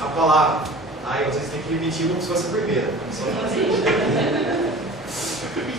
a palavra. Aí vocês têm que repetir como se fosse a primeira.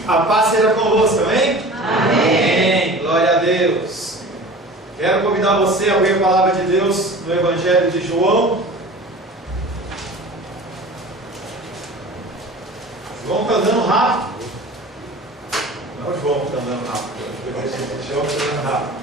A paz seja convosco, amém? Amém. Glória a Deus. Quero convidar você a abrir a palavra de Deus no Evangelho de João. João está andando rápido. Não é o João que está andando rápido. O João está andando rápido.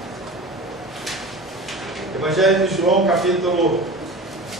Evangelho de João, capítulo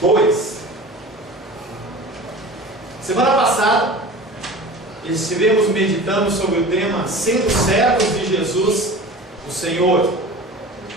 2. Semana passada, estivemos meditando sobre o tema Sendo servos de Jesus, o Senhor.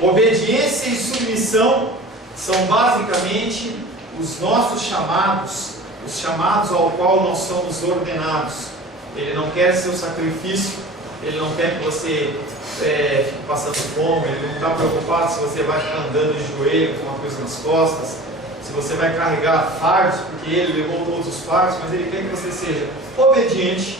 Obediência e submissão são basicamente os nossos chamados, os chamados ao qual nós somos ordenados. Ele não quer seu sacrifício, Ele não quer que você fique passando fome, Ele não está preocupado se você vai ficar andando de joelho com uma coisa nas costas, se você vai carregar fardos, porque Ele levou todos os fardos, mas Ele quer que você seja obediente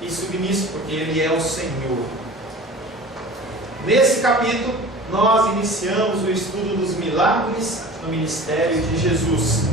e submisso, porque Ele é o Senhor. Nesse capítulo, nós iniciamos o estudo dos milagres no ministério de Jesus.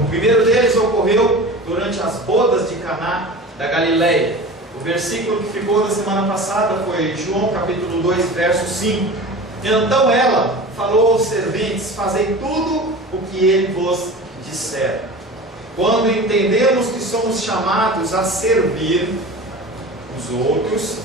O primeiro deles ocorreu durante as bodas de Caná da Galileia. O versículo que ficou da semana passada foi João capítulo 2, verso 5. Então ela falou aos serventes: fazei tudo o que ele vos disser. Quando entendemos que somos chamados a servir os outros,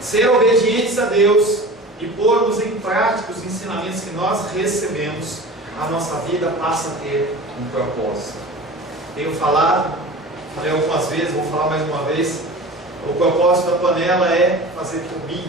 ser obedientes a Deus e pormos em prática os ensinamentos que nós recebemos, a nossa vida passa a ter um propósito. Tenho falei algumas vezes, vou falar mais uma vez. O propósito da panela é fazer comida.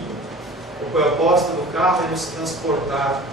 O propósito do carro é nos transportar.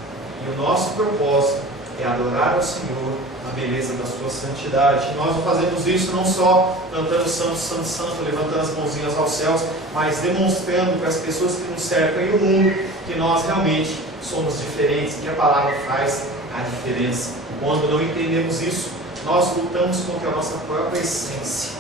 E o nosso propósito é adorar ao Senhor na beleza da sua santidade. Nós não fazemos isso não só cantando Santo, Santo, Santo, levantando as mãozinhas aos céus, mas demonstrando para as pessoas que nos cercam e o mundo que nós realmente somos diferentes, que a palavra faz a diferença. Quando não entendemos isso, nós lutamos contra a nossa própria essência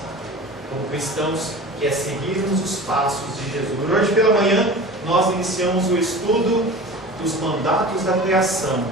como cristãos, que é seguirmos os passos de Jesus. Hoje pela manhã nós iniciamos o estudo dos mandatos da criação.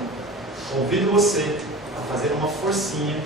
Convido você a fazer uma forcinha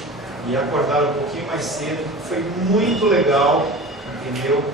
e acordar um pouquinho mais cedo. Foi muito legal, entendeu?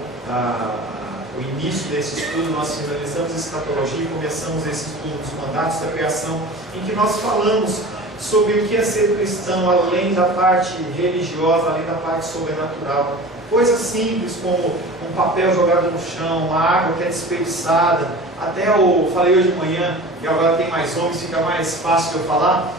O início desse estudo, nós finalizamos a escatologia e começamos esse estudo dos mandatos da criação, em que nós falamos sobre o que é ser cristão, além da parte religiosa, além da parte sobrenatural. Coisas simples como um papel jogado no chão, uma água que é desperdiçada. Até eu falei hoje de manhã, que agora tem mais homens, fica mais fácil de eu falar.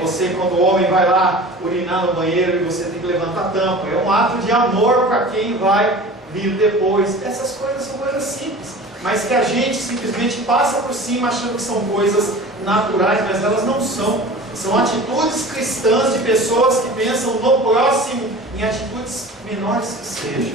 Você, quando o homem vai lá urinar no banheiro e você tem que levantar a tampa, é um ato de amor para quem vai vir depois. Essas coisas são coisas simples, mas que a gente simplesmente passa por cima achando que são coisas naturais, mas elas não são. São atitudes cristãs de pessoas que pensam no próximo em atitudes menores que sejam.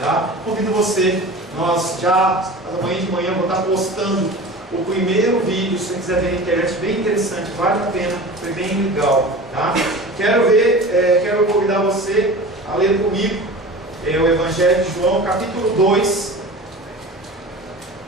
Tá? Convido você, nós já amanhã de manhã vou estar postando o primeiro vídeo, se você quiser ver na internet, bem interessante, vale a pena, foi bem legal. Tá? Quero convidar você a ler comigo o Evangelho de João, capítulo 2,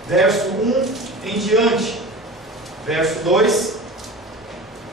verso 1 em diante. Verso 2,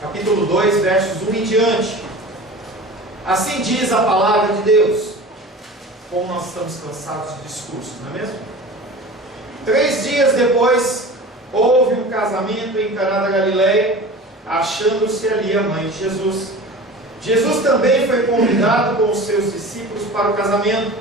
capítulo 2, versos 1 em diante. Assim diz a palavra de Deus. Como nós estamos cansados de discurso, não é mesmo? 3 dias depois, houve um casamento em Caná da Galileia, achando-se ali a mãe de Jesus. Jesus também foi convidado com os seus discípulos para o casamento.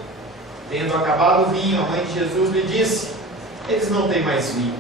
Tendo acabado o vinho, a mãe de Jesus lhe disse: eles não têm mais vinho.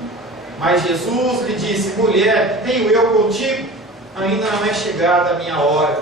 Mas Jesus lhe disse: mulher, que tenho eu contigo? Ainda não é chegada a minha hora.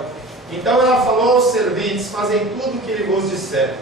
Então ela falou aos serventes: fazem tudo o que ele vos disser.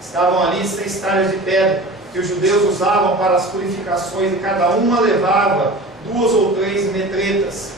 Estavam ali 6 talhas de pedra, que os judeus usavam para as purificações, e cada uma levava 2 ou 3 metretas.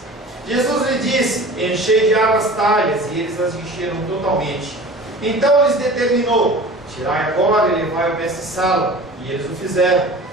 Jesus lhe disse: enchei de água as talhas, e eles as encheram totalmente. Então lhes determinou: tirai agora e levai ao mestre-sala. E eles o fizeram.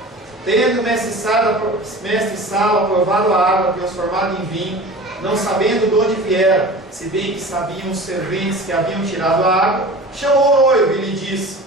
Tendo o mestre-sala provado a água transformada em vinho, não sabendo de onde viera, se bem que sabiam os serventes que haviam tirado a água, chamou o noivo e lhe disse: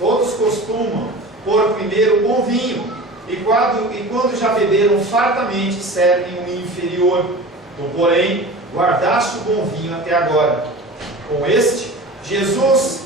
todos costumam pôr primeiro o bom vinho, e quando já beberam fartamente, servem o inferior. Tu, porém, guardaste o bom vinho até agora. com este, Jesus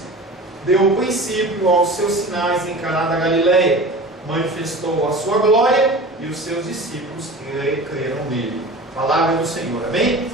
deu o princípio aos seus sinais em Caná da Galileia, manifestou a sua glória e os seus discípulos creram nele. Palavra do Senhor, amém?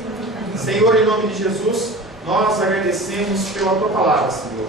Senhor, em nome de Jesus, nós agradecemos pela tua palavra, Senhor.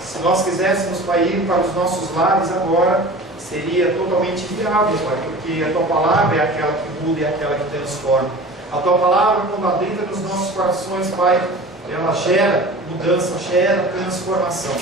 Se nós quiséssemos, Pai, ir para os nossos lares agora, seria totalmente inviável, Pai, porque a tua palavra é aquela que muda e é aquela que transforma. A tua palavra, quando adentra nos nossos corações, Pai, ela gera mudança, gera transformação.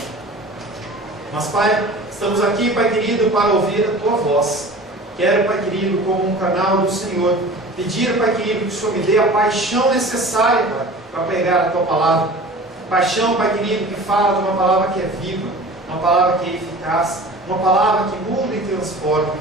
Mas, Pai, estamos aqui, Pai querido, para ouvir a tua voz. Quero, Pai querido, como um canal do Senhor, pedir, Pai querido, que o Senhor me dê a paixão necessária, Pai, para pregar a tua palavra. Paixão, Pai querido, que fala de uma palavra que é viva, uma palavra que é eficaz, uma palavra que muda e transforma.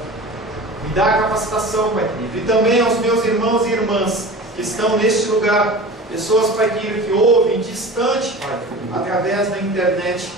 Me dá a capacitação, Pai querido. E também aos meus irmãos e irmãs que estão neste lugar, pessoas, Pai querido, que ouvem distante, Pai, através da internet,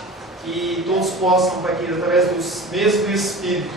que todos possam, Pai querido, através do mesmo Espírito,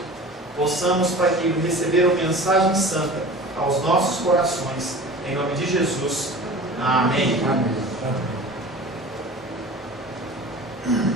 possamos, Pai querido, receber uma mensagem santa aos nossos corações, em nome de Jesus. Amém. Amém.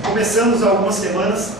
Começamos há algumas semanas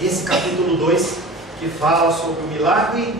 esse capítulo 2, que fala sobre o milagre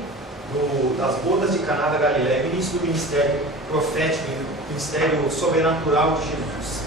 das bodas de Caná da Galileia, o início do ministério profético, o ministério sobrenatural de Jesus.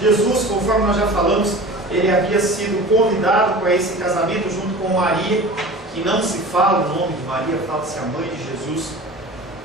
Jesus, conforme nós já falamos, ele havia sido convidado para esse casamento junto com Maria, que não se fala o nome de Maria, fala-se a mãe de Jesus,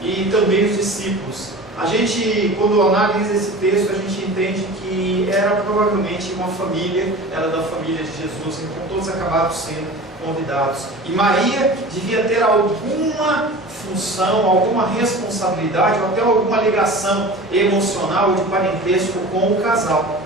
e também os discípulos. A gente, quando analisa esse texto, a gente entende que era provavelmente uma família, era da família de Jesus, então todos acabaram sendo convidados. E Maria devia ter alguma função, alguma responsabilidade, ou até alguma ligação emocional ou de parentesco com o casal,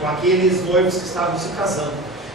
com aqueles noivos que estavam se casando.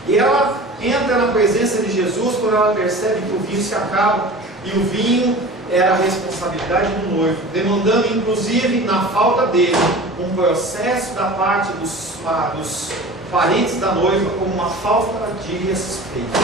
E ela entra na presença de Jesus quando ela percebe que o vinho se acaba, e o vinho era a responsabilidade do noivo, demandando inclusive, na falta dele, um processo da parte dos parentes da noiva como uma falta de respeito.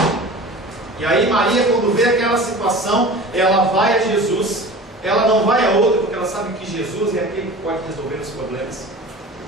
E aí Maria, quando vê aquela situação, ela vai a Jesus. Ela não vai a outro, porque ela sabe que Jesus é aquele que pode resolver os problemas.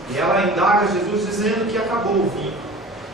E ela indaga Jesus dizendo que acabou o vinho.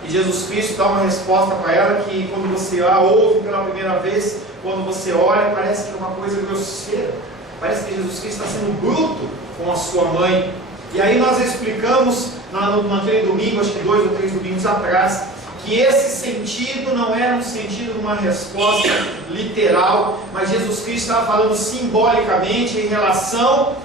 E Jesus Cristo dá uma resposta para ela que, quando você a ouve pela primeira vez, quando você olha, parece que é uma coisa grosseira. Parece que Jesus Cristo está sendo bruto com a sua mãe. E aí nós explicamos naquele domingo, acho que 2 ou 3 domingos atrás, que esse sentido não era um sentido de uma resposta literal, mas Jesus Cristo estava falando simbolicamente em relação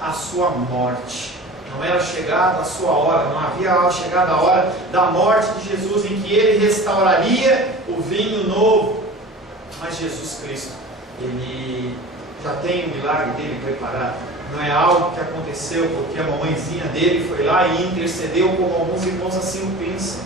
à sua morte. Não era chegada a sua hora, não havia chegado a hora da morte de Jesus, em que ele restauraria o vinho novo. Mas Jesus Cristo, ele já tem o milagre dele preparado. Não é algo que aconteceu porque a mamãezinha dele foi lá e intercedeu, como alguns irmãos assim o pensam.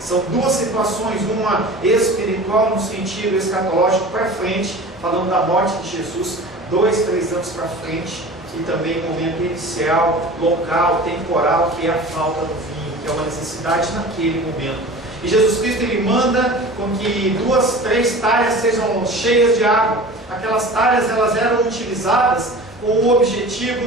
São duas situações, uma espiritual no sentido escatológico para frente, falando da morte de Jesus, 2, 3 anos para frente, e também um momento inicial, local, temporal, que é a falta do vinho, que é uma necessidade naquele momento. E Jesus Cristo, ele manda com que 2, 3 talhas sejam cheias de água. Aquelas talhas, elas eram utilizadas com o objetivo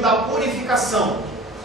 da purificação.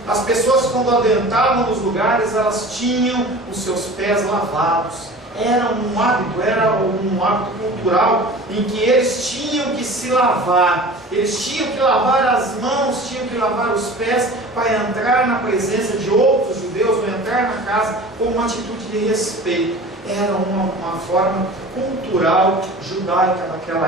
As pessoas, quando adentravam nos lugares, elas tinham os seus pés lavados. Era um hábito cultural em que eles tinham que se lavar. Eles tinham que lavar as mãos, tinham que lavar os pés para entrar na presença de outros judeus, ou entrar na casa com uma atitude de respeito. Era uma forma cultural judaica daquela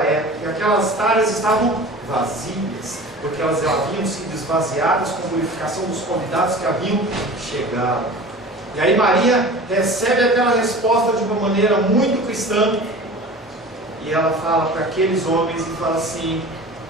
época. E aquelas talhas estavam vazias, porque elas haviam sido esvaziadas com a purificação dos convidados que haviam chegado. E aí Maria recebe aquela resposta de uma maneira muito cristã, e ela fala para aqueles homens e fala assim: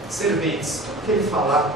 serventes, o que ele falar,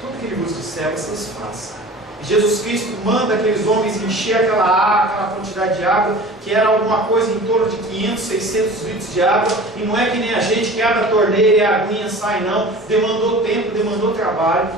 tudo que ele vos disser, vocês façam. E Jesus Cristo manda aqueles homens encher aquela quantidade de água, que era alguma coisa em torno de 500, 600 litros de água, e não é que nem a gente que abre a torneira e a aguinha sai, não. Demandou tempo, demandou trabalho.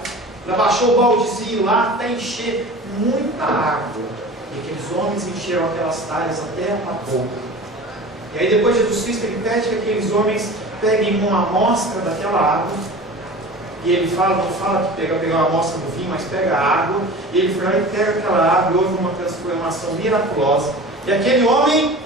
Ela baixou o baldezinho lá até encher muita água. E aqueles homens encheram aquelas talhas até uma boca. E aí depois Jesus Cristo, ele pede que aqueles homens peguem uma amostra daquela água e ele fala, não fala que pega uma amostra do vinho, mas pega a água, e ele vai e pega aquela água e houve uma transformação miraculosa. E aquele homem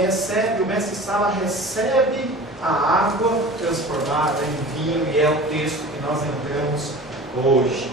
recebe, o mestre Sala recebe a água transformada em vinho, e é o texto que nós entramos hoje.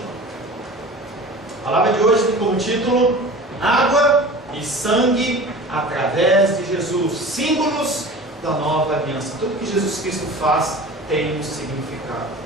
A palavra de hoje tem como título Água e Sangue através de Jesus, símbolos da nova aliança. Tudo que Jesus Cristo faz tem um significado.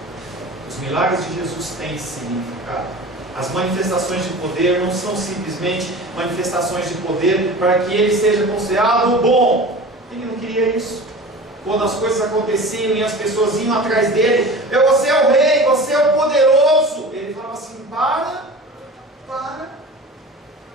Os milagres de Jesus têm significado. As manifestações de poder não são simplesmente manifestações de poder para que ele seja considerado bom. Ele não queria isso. Quando as coisas aconteciam e as pessoas iam atrás dele, você é o rei, você é o poderoso. Ele falava assim, para.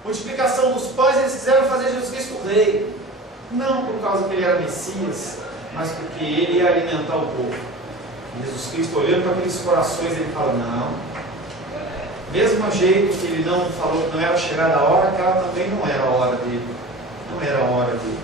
Multiplicação dos pães, eles quiseram fazer Jesus Cristo rei. Não por causa que ele era Messias, mas porque ele ia alimentar o povo. Jesus Cristo, olhando para aqueles corações, ele fala, não. Mesmo jeito que ele não falou que não era chegada a hora, aquela também não era a hora dele. Não era a hora dele.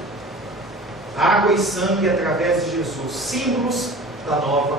Água e sangue através de Jesus, símbolos da nova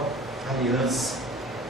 aliança.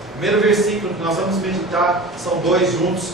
O primeiro versículo que nós vamos meditar são dois juntos.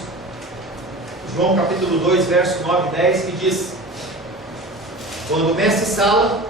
João capítulo 2, verso 9 e 10, que diz: quando o mestre Sala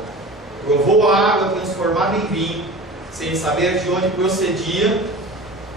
provou a água transformada em vinho, sem saber de onde procedia,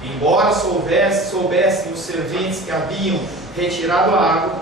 embora soubessem os serventes que haviam retirado a água,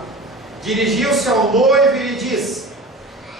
dirigiu-se ao noivo e lhe disse: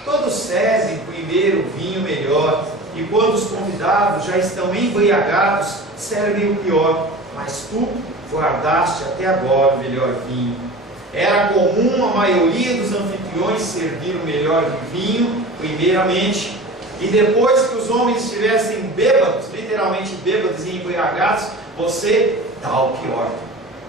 todos servem primeiro o vinho melhor, e quando os convidados já estão embriagados, servem o pior, mas tu guardaste até agora o melhor vinho. Era comum a maioria dos anfitriões servir o melhor vinho primeiramente, e depois que os homens estivessem bêbados, literalmente bêbados e embriagados, você dá o pior.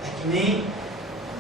É que nem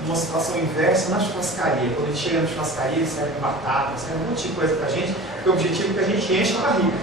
uma situação inversa na churrascaria. Quando a gente chega na churrascaria, eles servem batata, servem um monte de coisa pra gente, porque o objetivo é que a gente enche a barriga.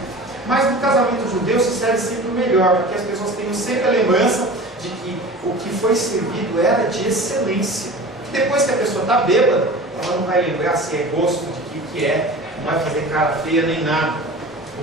Mas no casamento judeu se serve sempre o melhor, porque as pessoas tenham sempre a lembrança de que o que foi servido era de excelência. Depois que a pessoa está bêbada, ela não vai lembrar se é gosto de que é, não vai fazer cara feia nem nada.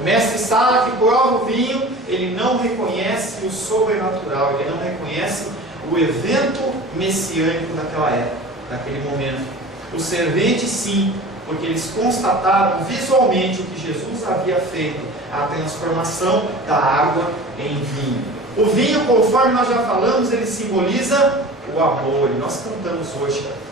O mestre Sala que prova o vinho, ele não reconhece o sobrenatural, ele não reconhece o evento messiânico daquela época, daquele momento. Os serventes sim, porque eles constataram visualmente o que Jesus havia feito, a transformação da água em vinho. O vinho, conforme nós já falamos, ele simboliza o amor, e nós cantamos hoje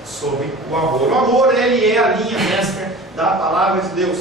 sobre o amor. O amor, ele é a linha mestra da palavra de Deus.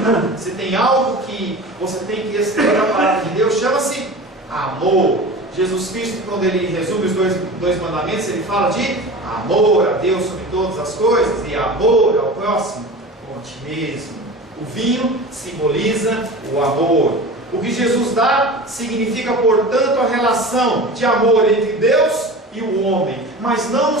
Se tem algo que você tem que escrever na palavra de Deus, chama-se amor. Jesus Cristo, quando ele resume os dois mandamentos, ele fala de amor a Deus sobre todas as coisas e amor ao próximo como a ti mesmo. O vinho simboliza o amor. O que Jesus dá significa, portanto, a relação de amor entre Deus e o homem, mas não no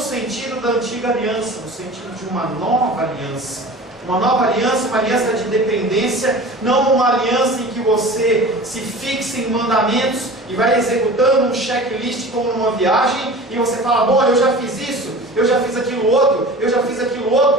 sentido da antiga aliança, no sentido de uma nova aliança. Uma nova aliança, uma aliança de dependência, não uma aliança em que você se fixa em mandamentos e vai executando um checklist como numa viagem, e você fala, bom, eu já fiz isso, eu já fiz aquilo outro,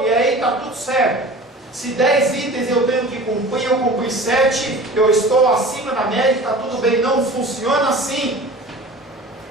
e aí está tudo certo. Se 10 itens eu tenho que cumprir, eu cumpri 7, eu estou acima da média, está tudo bem. Não funciona assim.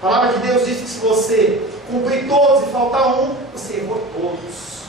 A palavra de Deus diz que se você cumprir todos e faltar um, você errou todos.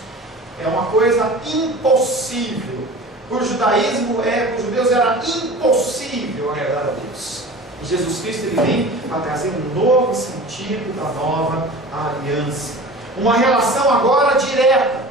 É uma coisa impossível. Para o judaísmo, para os judeus era impossível agradar a Deus. E Jesus Cristo ele vem para trazer um novo sentido da nova aliança. Uma relação agora direta.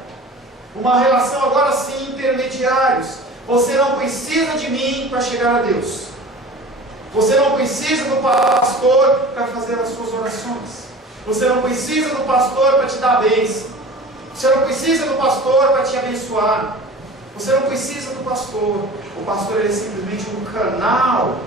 Uma relação agora sim, intermediários. Você não precisa de mim para chegar a Deus. Você não precisa do pastor para fazer as suas orações. Você não precisa do pastor para te dar a bênção. Você não precisa do pastor para te abençoar. Você não precisa do pastor. O pastor ele é simplesmente um canal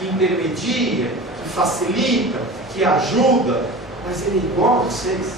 que intermedia, que facilita, que ajuda. Mas ele é igual a vocês.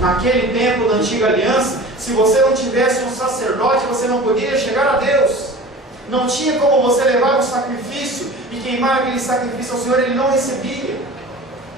Naquele tempo da antiga aliança, se você não tivesse um sacerdote, você não poderia chegar a Deus. Não tinha como você levar um sacrifício e queimar aquele sacrifício ao Senhor, ele não recebia.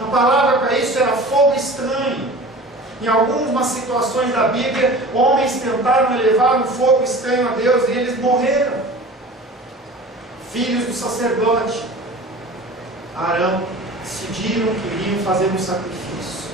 A palavra para isso era fogo estranho. Em algumas situações da Bíblia, homens tentaram elevar um fogo estranho a Deus e eles morreram. Filhos do sacerdote Arão, decidiram que iriam fazer um sacrifício.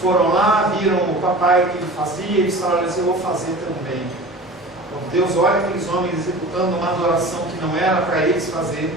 Foram lá, viram o papai que ele fazia, e eles falaram assim: eu vou fazer também. Quando Deus olha aqueles homens executando uma adoração que não era para eles fazer,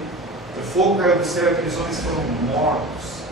o fogo caiu do céu e aqueles homens foram mortos.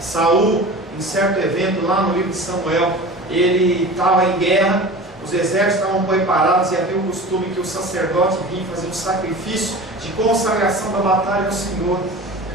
Saul, em certo evento lá no livro de Samuel, ele estava em guerra, os exércitos estavam preparados e havia o costume que o sacerdote vinha fazer um sacrifício de consagração da batalha ao Senhor.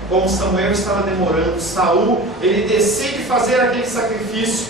Como Samuel estava demorando, Saul, ele decide fazer aquele sacrifício,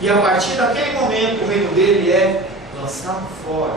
e a partir daquele momento o reino dele é lançado fora.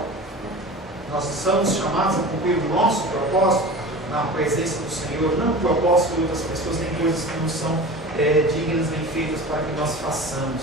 Nós somos chamados a cumprir o nosso propósito na presença do Senhor, não o propósito de outras pessoas, tem coisas que não são dignas nem feitas para que nós façamos.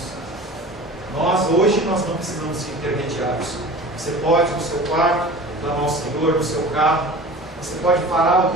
Hoje nós não precisamos de intermediários. Você pode no seu quarto clamar ao Senhor, no seu carro, você pode parar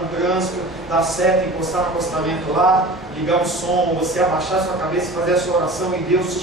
no trânsito, dar seta, encostar no acostamento lá, ligar o som, você abaixar sua cabeça e fazer a sua oração, e Deus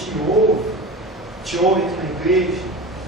te ouve aqui na igreja,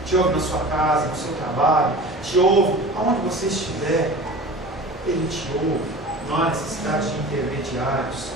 te ouve na sua casa, no seu trabalho, te ouve aonde você estiver, Ele te ouve. Não há necessidade de intermediários.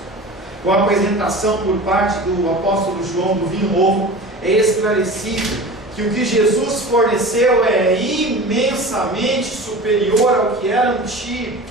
Com a apresentação por parte do apóstolo João do vinho novo, é esclarecido que o que Jesus forneceu é imensamente superior ao que era antigo.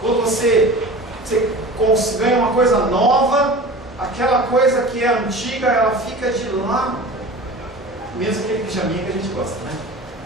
Quando você ganha uma coisa nova, aquela coisa que é antiga, ela fica de lado. Mesmo aquele pijaminha que a gente gosta, né?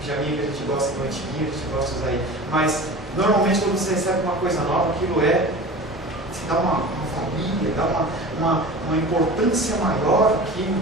Pijaminha que a gente gosta, que é antiguinho, a gente gosta de usar aí. Mas, normalmente, quando você recebe uma coisa nova, aquilo você dá uma família, dá uma importância maior aquilo.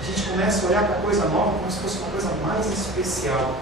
A gente começa a olhar para a coisa nova como se fosse uma coisa mais especial.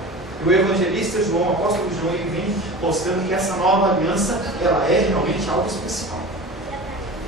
E o evangelista João, o apóstolo João, ele vem mostrando que essa nova aliança, ela é realmente algo especial.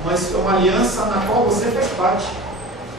Mas é uma aliança na qual você faz parte.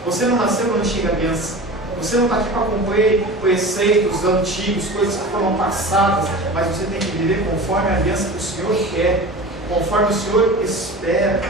Você não nasceu na antiga aliança. Você não está aqui para cumprir preceitos antigos, coisas que foram passadas, mas você tem que viver conforme a aliança que o Senhor quer, conforme o Senhor espera.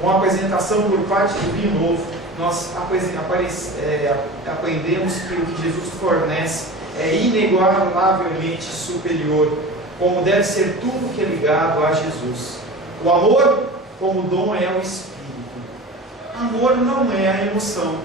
Com a apresentação por parte do vinho novo, nós aprendemos que o que Jesus fornece é inigualavelmente superior, como deve ser tudo que é ligado a Jesus. O amor, como dom, é o Espírito. Amor não é a emoção.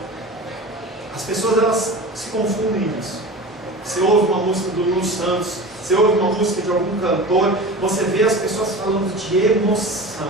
As pessoas, elas se confundem nisso. Você ouve uma música do Lulu Santos, você ouve uma música de algum cantor, você vê as pessoas falando de emoção.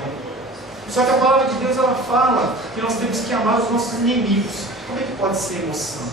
Só que a palavra de Deus, ela fala que nós temos que amar os nossos inimigos. Como é que pode ser emoção?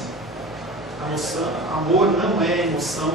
Amor não é emoção.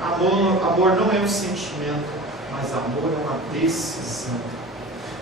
Amor não é um sentimento, mas amor é uma decisão.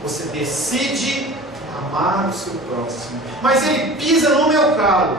Você decide amar o seu próximo. Mas ele pisa no meu calo.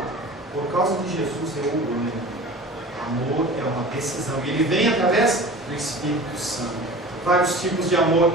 Por causa de Jesus eu o amo. Amor é uma decisão. E ele vem através do Espírito Santo. Vários tipos de amor.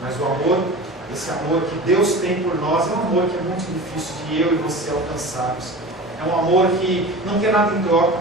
Mas o amor, esse amor que Deus tem por nós, é um amor que é muito difícil de eu e você alcançarmos. É um amor que não quer nada em troca.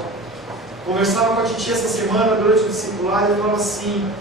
Conversava com a Titi essa semana durante o discipulado e eu falava assim: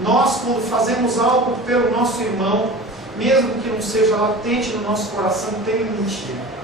nós, quando fazemos algo pelo nosso irmão, mesmo que não seja latente no nosso coração, tem mentira.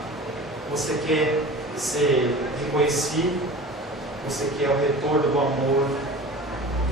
Você quer ser reconhecido, você quer o retorno do amor,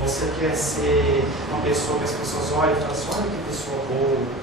você quer ser uma pessoa que as pessoas olham e falam assim: olha que pessoa boa.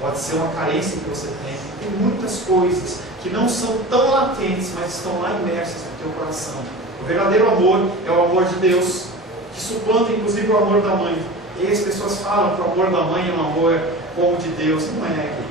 Pode ser uma carência que você tem. Tem muitas coisas que não são tão latentes, mas estão lá imersas no teu coração. O verdadeiro amor é o amor de Deus, que suplanta inclusive o amor da mãe. E aí as pessoas falam que o amor da mãe é um amor como de Deus. Não é, querido.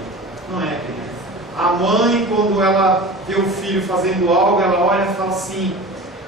Não é, querido. A mãe, quando ela vê o filho fazendo algo, ela olha e fala assim: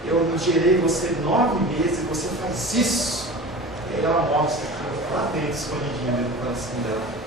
eu gerei você 9 meses, você faz isso. E aí ela mostra aquilo lá dentro, escondidinho dentro do coração dela.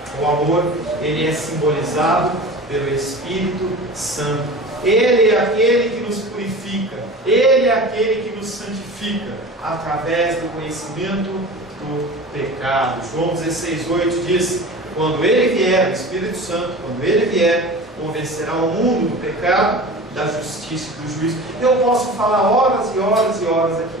O amor, ele é simbolizado pelo Espírito Santo. Ele é aquele que nos purifica. Ele é aquele que nos santifica através do conhecimento do pecado. João 16:8 diz: quando ele vier, o Espírito Santo, quando ele vier, convencerá o mundo do pecado, da justiça e do juízo. Eu posso falar horas e horas e horas aqui.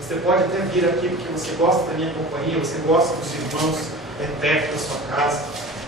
Você pode até vir aqui porque você gosta da minha companhia, você gosta dos irmãos perto da sua casa.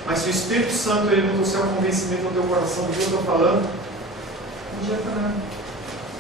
Mas se o Espírito Santo ele não trouxer o convencimento no teu coração do que eu estou falando, não adianta nada.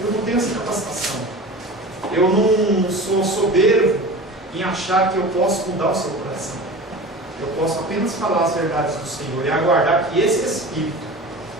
Eu não tenho essa capacitação. Eu não sou soberbo em achar que eu posso mudar o seu coração. Eu posso apenas falar as verdades do Senhor e aguardar que esse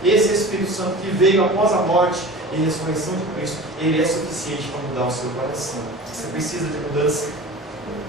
Espírito Santo que veio após a morte e ressurreição de Cristo, ele é suficiente para mudar o seu coração. Você precisa de mudança.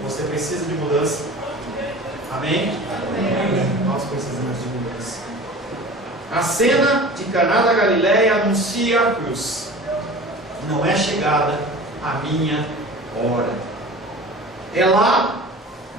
Você precisa de mudança. Amém? Amém. Nós precisamos de mudança. A cena de Caná da Galileia anuncia a cruz. Não é chegada a minha hora. É lá,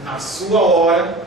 na sua hora,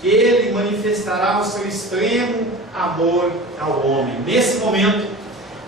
que ele manifestará o seu extremo amor ao homem. Nesse momento,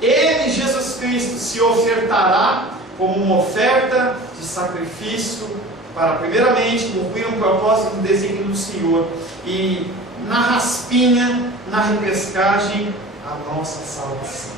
ele, Jesus Cristo, se ofertará como uma oferta de sacrifício para, primeiramente, cumprir um propósito do desígnio do Senhor e, na raspinha, na repescagem, a nossa salvação.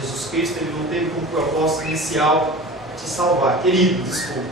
Jesus Cristo, ele não teve como propósito inicial te salvar. Querido, desculpe,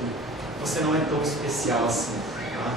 você não é tão especial assim. Tá?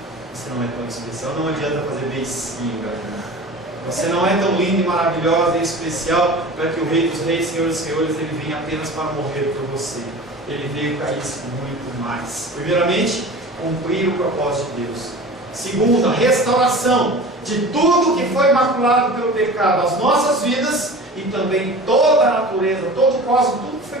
Você não é tão especial. Não adianta fazer beicinho, galera. Você não é tão linda e maravilhosa e especial para que o Rei dos Reis, Senhor dos Senhores, ele venha apenas para morrer por você. Ele veio para isso muito mais. Primeiramente, cumprir o propósito de Deus. Segundo, a restauração de tudo que foi maculado pelo pecado, as nossas vidas e também toda a natureza, todo o cosmos, tudo que foi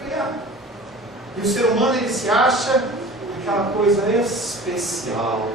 criado. E o ser humano, ele se acha aquela coisa especial.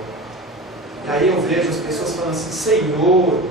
E aí eu vejo as pessoas falando assim: Senhor,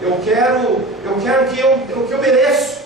eu quero o que eu mereço.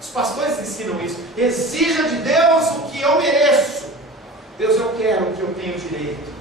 Os pastores ensinam isso. Exija de Deus o que eu mereço. Deus, eu quero o que eu tenho direito.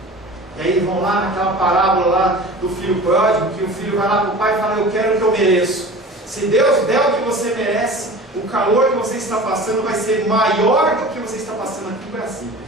E aí vão lá naquela parábola lá do filho pródigo, que o filho vai lá para o pai e fala: eu quero o que eu mereço. Se Deus der o que você merece, o calor que você está passando vai ser maior do que você está passando aqui em Brasília.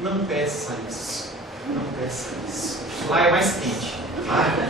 Não peça isso. Não peça isso. Lá é mais quente.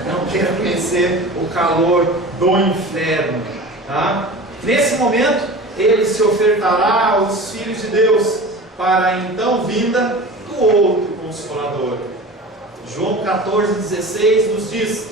Não quero conhecer o calor do inferno. Tá? Nesse momento, ele se ofertará aos filhos de Deus para a então vinda do outro Consolador. João 14,16 nos diz: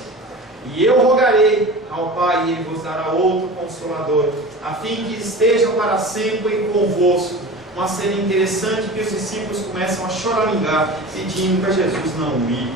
e eu rogarei ao Pai, e Ele vos dará outro Consolador, a fim que esteja para sempre convosco. Uma cena interessante que os discípulos começam a choramingar, pedindo para Jesus não ir.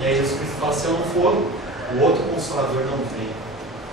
E aí Jesus Cristo fala: se eu não for, o outro Consolador não vem.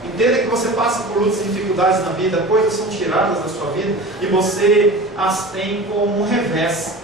Entenda que você passa por lutas e dificuldades na vida, coisas são tiradas da sua vida e você as tem como um revés.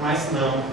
Mas não,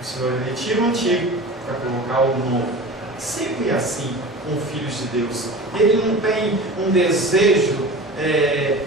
o Senhor retira o antigo para colocar o novo. Sempre é assim com filhos de Deus. Ele não tem um desejo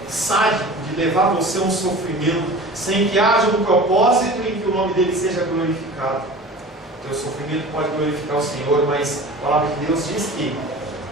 sádico de levar você a um sofrimento sem que haja um propósito em que o nome dele seja glorificado. O teu sofrimento pode glorificar o Senhor, mas a palavra de Deus diz que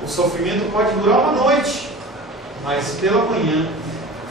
o sofrimento pode durar uma noite, mas pela manhã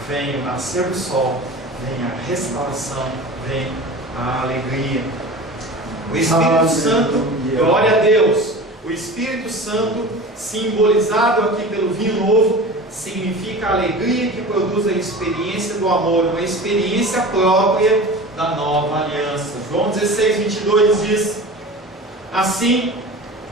vem o nascer do sol, vem a restauração, vem a alegria. O Espírito Santo, glória a Deus, o Espírito Santo, simbolizado aqui pelo vinho novo, significa a alegria que produz a experiência do amor, uma experiência própria da nova aliança. João 16:22 diz: assim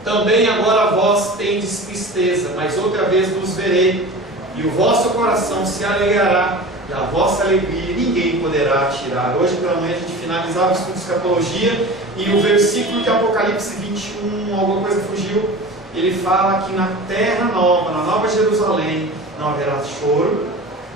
também agora vós tendes tristeza, mas outra vez vos verei, e o vosso coração se alegrará, e a vossa alegria ninguém poderá tirar. Hoje pela manhã a gente finalizava o estudo de escatologia, e o versículo de Apocalipse 21, alguma coisa fugiu, ele fala que na terra nova, na nova Jerusalém, não haverá choro,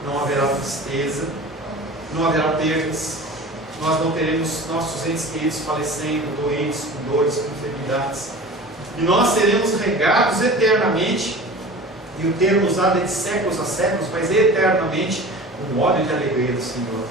não haverá tristeza, não haverá perdas. Nós não teremos nossos entes queridos falecendo, doentes, com dores, com enfermidades. E nós seremos regados eternamente, e o termo usado é de séculos a séculos, mas eternamente, com óleo de alegria do Senhor.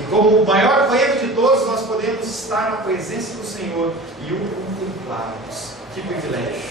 E como o maior prêmio de todos, nós podemos estar na presença do Senhor e o contemplarmos. Que privilégio,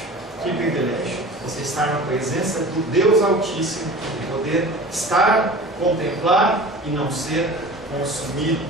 que privilégio, você estar na presença do Deus Altíssimo, e poder estar, contemplar e não ser consumido.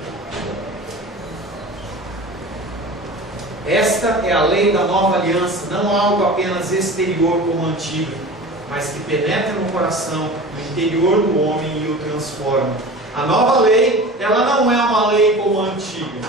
Esta é a lei da nova aliança, não algo apenas exterior como a antiga, mas que penetra no coração, no interior do homem e o transforma. A nova lei, ela não é uma lei como a antiga,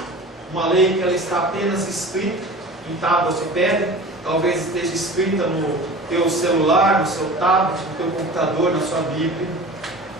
uma lei que ela está apenas escrita em tábuas de pedra, talvez esteja escrita no teu celular, no seu tablet, no teu computador, na sua Bíblia,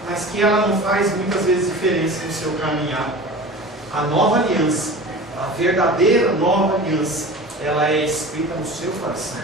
mas que ela não faz muitas vezes diferença no seu caminhar. A nova aliança, A verdadeira nova aliança, ela é escrita no seu coração.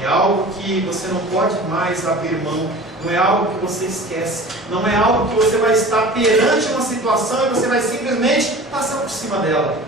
É algo que você não pode mais abrir mão. Não é algo que você esquece. Não é algo que você vai estar perante uma situação e você vai simplesmente passar por cima dela.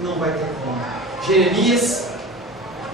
Não vai ter como. Jeremias,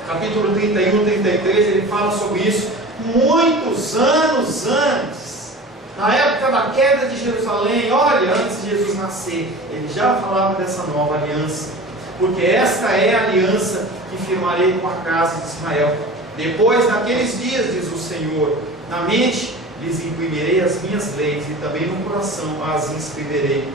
capítulo 31, 33, ele fala sobre isso. Muitos anos antes, na época da queda de Jerusalém, olha, antes de Jesus nascer, ele já falava dessa nova aliança. Porque esta é a aliança que firmarei com a casa de Israel. Depois daqueles dias, diz o Senhor, na mente lhes imprimirei as minhas leis e também no coração as inscreverei.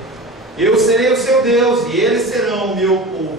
Eu serei o seu Deus e eles serão o meu povo.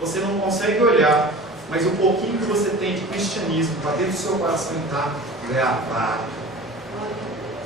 Você não consegue olhar, mas o pouquinho que você tem de cristianismo para dentro do seu coração está gravado,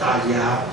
talhado.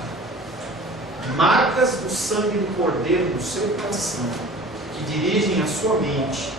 Marcas do sangue do Cordeiro no seu coração, que dirigem a sua mente.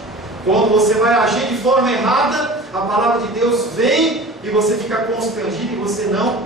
Quando você vai agir de forma errada, a palavra de Deus vem e você fica constrangido e você não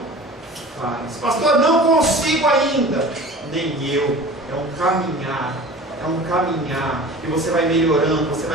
faz. Pastor, não consigo ainda. Nem eu. É um caminhar. É um caminhar. E você vai melhorando, você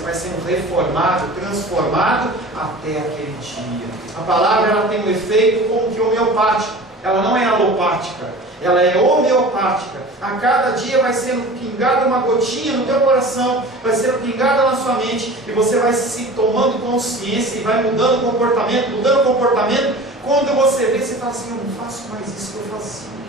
vai sendo reformado, transformado até aquele dia. A palavra ela tem um efeito como que homeopático. Ela não é alopática. Ela é homeopática. A cada dia vai sendo pingada uma gotinha no teu coração, vai sendo pingada na sua mente, e você vai se tomando consciência e vai mudando o comportamento. Quando você vê, você fala assim: eu não faço mais isso que eu fazia.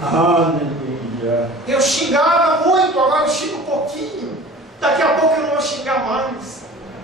Aleluia. Eu xingava muito, agora eu xingo um pouquinho. Daqui a pouco eu não vou xingar mais.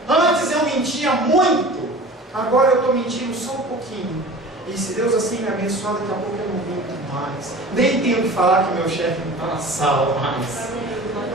Antes eu mentia muito, agora eu estou mentindo só um pouquinho. E se Deus assim me abençoar, daqui a pouco eu não minto mais. Nem tenho que falar que meu chefe não está na sala mais.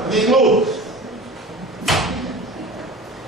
Amém, Lu?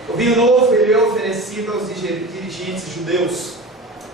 O vinho novo ele é oferecido aos dirigentes judeus.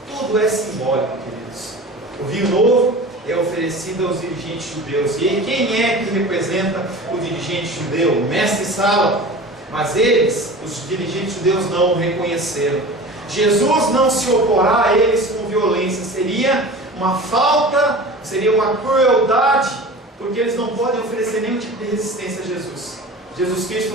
Tudo é simbólico, queridos. O vinho novo é oferecido aos dirigentes judeus. E quem é que representa o dirigente judeu? O mestre Sala. Mas eles, os dirigentes judeus, não o reconheceram. Jesus não se oporá a eles com violência, seria uma falta, seria uma crueldade, porque eles não podem oferecer nenhum tipo de resistência a Jesus. Jesus Cristo,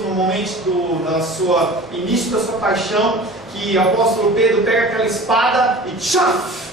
no momento do início da sua paixão, que o apóstolo Pedro pega aquela espada e tchaf!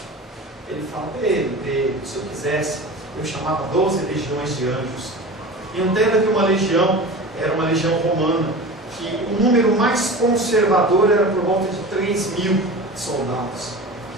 Ele fala: Pedro, se eu quisesse, eu chamava 12 legiões de anjos. E entenda que uma legião era uma legião romana, que o número mais conservador era por volta de 3.000 soldados.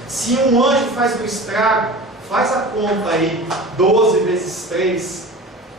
Se um anjo faz um estrago, faz a conta aí, 12 vezes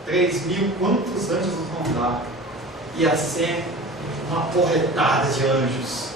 3.000, quantos anjos vão dar? Ia ser uma porretada de anjos.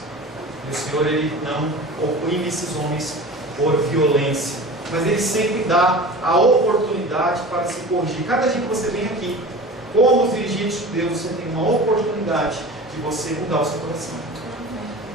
E o Senhor, Ele não oprime esses homens por violência, mas Ele sempre dá a oportunidade para se corrigir. Cada dia que você vem aqui, como os dirigentes de Deus, você tem uma oportunidade de você mudar o seu coração.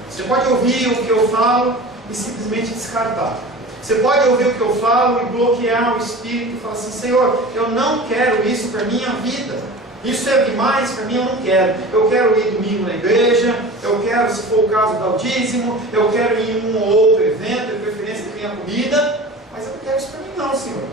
Você pode ouvir o que eu falo e simplesmente descartar. Você pode ouvir o que eu falo e bloquear o espírito e falar assim: Senhor, eu não quero isso para a minha vida. Isso é demais para mim, eu não quero. Eu quero ir domingo na igreja, eu quero, se for o caso, dar o dízimo, eu quero ir em um ou outro evento, de preferência que tenha comida, mas eu não quero isso para mim não, Senhor.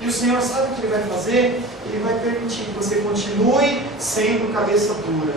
E o Senhor sabe o que Ele vai fazer? Ele vai permitir que você continue sendo cabeça dura,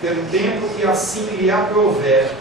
pelo tempo que assim lhe aprouver.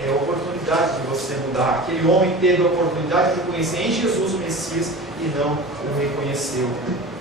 É a oportunidade de você mudar. Aquele homem teve a oportunidade de reconhecer em Jesus o Messias e não o reconheceu.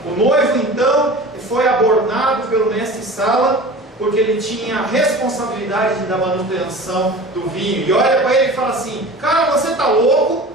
O noivo então foi abordado pelo mestre Sala, porque ele tinha a responsabilidade da manutenção do vinho. E olha para ele e fala assim: cara, você está louco?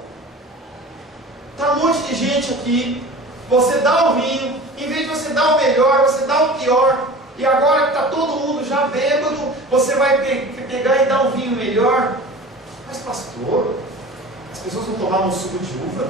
Está um monte de gente aqui. Você dá o vinho, em vez de você dar o melhor, você dá o pior. E agora que está todo mundo já bêbado, você vai pegar e dar um vinho melhor. Mas pastor, as pessoas não tomavam suco de uva?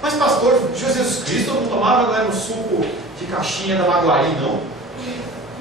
Mas pastor, Jesus Cristo não tomava, não era um suco de caixinha da Maguari, não?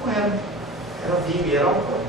Não era. Era vinho e era álcool.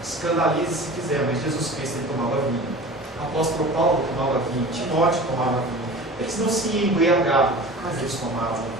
Escandalize se quiser, mas Jesus Cristo ele tomava vinho. O apóstolo Paulo tomava vinho, Timóteo tomava vinho. Eles não se embriagavam, mas eles tomavam vinho.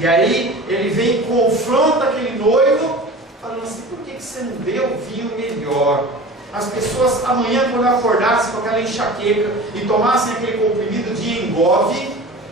E aí ele vem e confronta aquele noivo, falando assim: por que você não deu o vinho melhor? As pessoas amanhã, quando acordassem com aquela enxaqueca e tomassem aquele comprimido de Engove,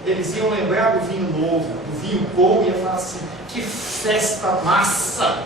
eles iam lembrar do vinho novo, do vinho bom, e ia falar assim: que festa massa!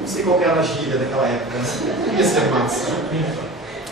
Não sei qual era a gíria daquela época, né? Não ia ser massa.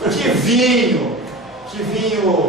Que vinho,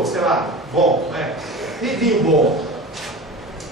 sei lá, bom, né? Que vinho bom.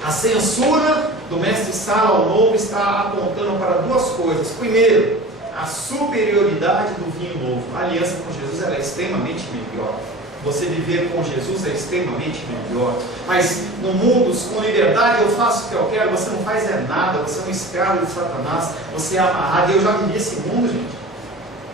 A censura do mestre Sala ao novo está apontando para duas coisas. Primeiro, a superioridade do vinho novo. A aliança com Jesus era extremamente melhor. Você viver com Jesus é extremamente melhor. Mas no mundo, com liberdade, eu faço o que eu quero. Você não faz nada. Você é um escravo de Satanás. Você é amarrado. Eu já vivi esse mundo, gente.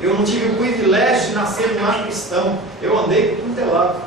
Eu não tive o privilégio de nascer num lar cristão. Eu andei por tudo é lado.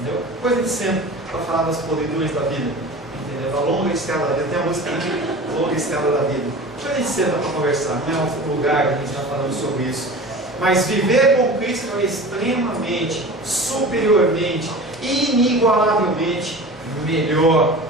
Entendeu? Coisa de sempre para falar das podridões da vida. Entendeu? A longa estrada da vida. Tem a música aqui, longa estrada da vida. Coisa de sempre para conversar. Não é um lugar que a gente está falando sobre isso. Mas viver com Cristo é extremamente, superiormente, inigualavelmente melhor.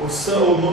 O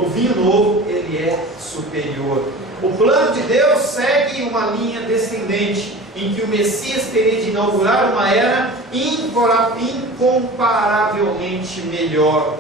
vinho novo, ele é superior. O plano de Deus segue uma linha descendente, em que o Messias teria de inaugurar uma era incomparavelmente melhor.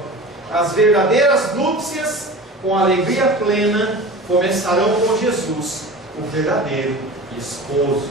As verdadeiras núpcias, com alegria plena, começarão com Jesus, o verdadeiro esposo.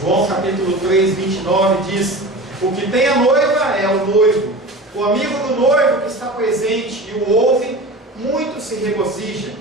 João capítulo 3, 29 diz: o que tem a noiva é o noivo. O amigo do noivo que está presente e o ouve, muito se regozija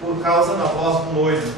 por causa da voz do noivo,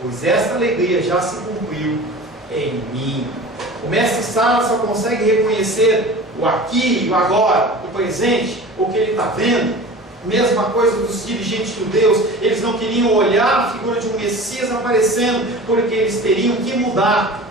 pois esta alegria já se cumpriu em mim. O mestre Sala só consegue reconhecer o aqui e o agora, o presente, o que ele está vendo. Mesma coisa dos dirigentes judeus, eles não queriam olhar a figura de um Messias aparecendo, porque eles teriam que mudar.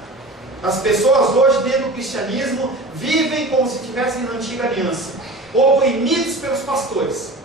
As pessoas hoje dentro do cristianismo vivem como se estivessem na antiga aliança, oprimidos pelos pastores,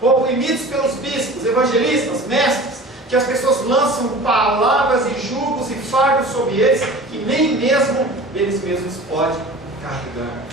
oprimidos pelos bispos, evangelistas, mestres, que as pessoas lançam palavras e julgos e fardos sobre eles, que nem mesmo eles mesmos podem carregar.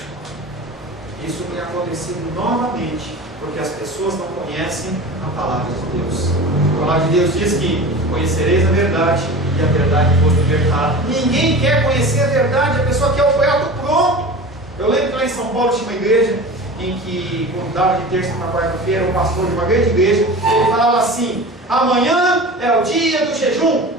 Isso tem acontecido novamente, porque as pessoas não conhecem a palavra de Deus. A palavra de Deus diz que conhecereis a verdade e a verdade vos libertará. Ninguém quer conhecer a verdade, a pessoa quer o prato pronto. Eu lembro que lá em São Paulo tinha uma igreja em que, quando dava de terça para quarta-feira, o pastor de uma grande igreja, ele falava assim: amanhã é o dia do jejum.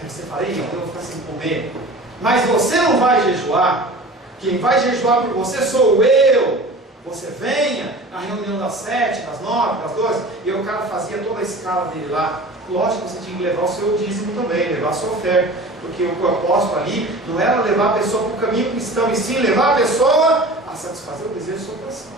Aí você fala: eu vou ficar sem comer. Mas você não vai jejuar. Quem vai jejuar por você sou eu. Você venha na reunião das 7, das 9, das 12, e o cara fazia toda a escala dele lá. Lógico que você tinha que levar o seu dízimo também, levar a sua oferta, porque o propósito ali não era levar a pessoa para o caminho cristão, e sim levar a pessoa a satisfazer o desejo do seu coração.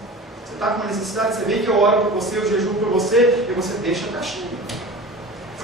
Você está com uma necessidade, você vê que eu oro por você, eu jejuo por você, e você deixa a caixinha.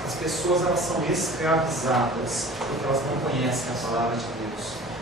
As pessoas, elas são escravizadas, porque elas não conhecem a palavra de Deus.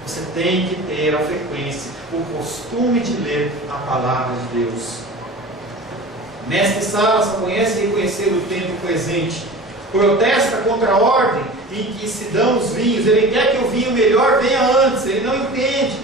Você tem que ter a frequência, o costume de ler a palavra de Deus. Mestre Sala só conhece e reconhecer o tempo presente. Protesta contra a ordem em que se dão os vinhos. Ele quer que o vinho melhor venha antes. Ele não entende.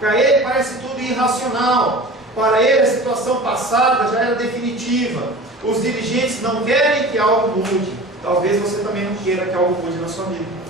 Para ele parece tudo irracional. Para ele a situação passada já era definitiva. Os dirigentes não querem que algo mude. Talvez você também não queira que algo mude na sua vida.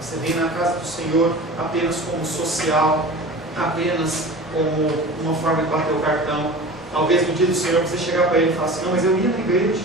Você vem na casa do Senhor apenas como social, apenas como uma forma de bater o cartão. Talvez no dia do Senhor você chegar para ele e falar assim: não, mas eu ia na igreja.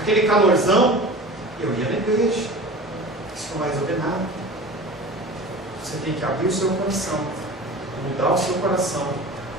Aquele calorzão, eu ia na igreja. Isso não vai resolver nada. Você tem que abrir o seu coração, mudar o seu coração,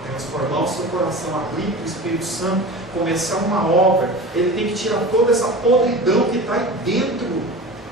transformar o seu coração, abrir para o Espírito Santo, começar uma obra. Ele tem que tirar toda essa podridão que está aí dentro.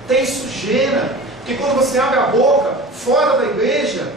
Tem sujeira. Porque quando você abre a boca fora da igreja,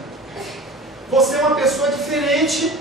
você é uma pessoa diferente.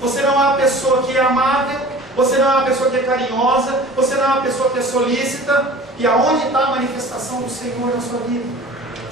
Você não é uma pessoa que é amável, você não é uma pessoa que é carinhosa, você não é uma pessoa que é solícita. E aonde está a manifestação do Senhor na sua vida?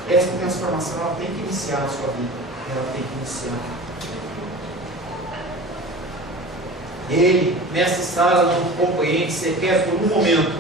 Essa transformação, ela tem que iniciar na sua vida. Ela tem que iniciar. Ele, mestre Sala, não compreende sequer por um momento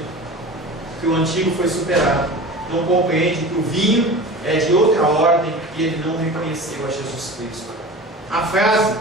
que o antigo foi superado. Não compreende que o vinho é de outra ordem e ele não reconheceu a Jesus Cristo. A frase: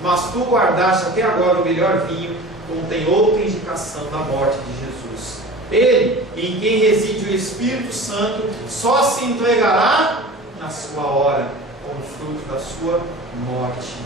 mas tu guardaste até agora o melhor vinho, contém outra indicação da morte de Jesus. Ele, em quem reside o Espírito Santo, só se entregará na sua hora, como fruto da sua morte.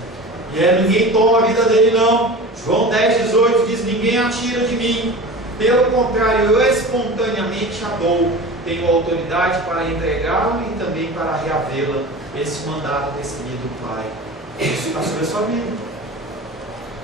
E ninguém toma a vida dele não. João 10,18 diz: ninguém atira de mim, pelo contrário, eu espontaneamente a dou. Tenho autoridade para entregá-la e também para reavê-la. Esse mandato tem escrito do Pai. Isso está sobre a sua vida.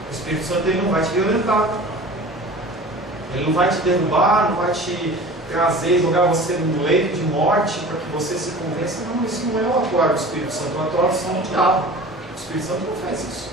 O Espírito Santo ele não vai te violentar, ele não vai te derrubar, não vai te trazer, jogar você no leito de morte para que você se convença. Não, isso não é o atuar do Espírito Santo, o atuar do diabo. O Espírito Santo não faz isso.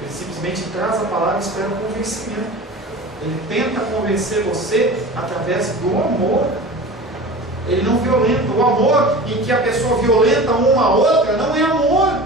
Ele simplesmente traz a palavra e espera o convencimento. Ele tenta convencer você através do amor. Ele não violenta. O amor em que a pessoa violenta uma a outra não é amor.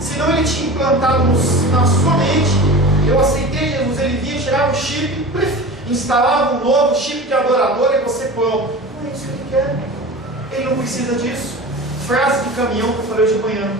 Senão ele tinha implantado na sua mente: eu aceitei Jesus. Ele vinha, tirava o chip, instalava um novo chip de adorador e você pronto. Não é isso que ele quer. Ele não precisa disso. Frase de caminhão que eu falei hoje de manhã: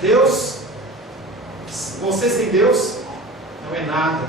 Deus, você sem Deus não é nada.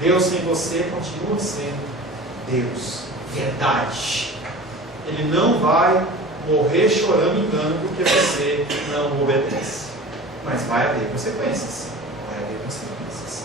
Deus sem você continua sendo Deus. Verdade. Ele não vai morrer chorando engano porque você não obedece. Mas vai haver consequências. Vai haver consequências.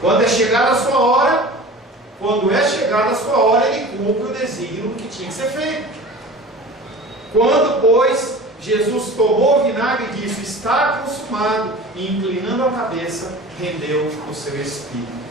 Quando é chegada a sua hora, ele cumpre o desígnio que tinha que ser feito. Quando, pois, Jesus tomou o vinagre e disse: está consumado, e inclinando a cabeça, rendeu o seu espírito.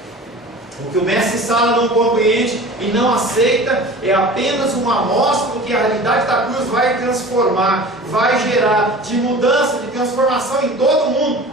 O que o mestre Sala não compreende e não aceita é apenas uma amostra do que a realidade da cruz vai transformar, vai gerar de mudança, de transformação em todo mundo,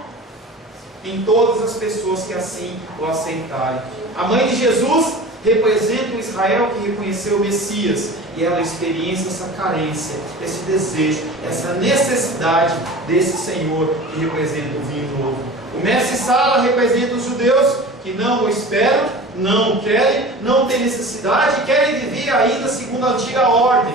em todas as pessoas que assim o aceitarem. A mãe de Jesus representa o Israel que reconheceu o Messias, e ela experiencia essa carência, esse desejo, essa necessidade desse Senhor que representa o vinho novo. O mestre Sala representa os judeus que não o esperam, não o querem, não têm necessidade e querem viver ainda segundo a antiga ordem.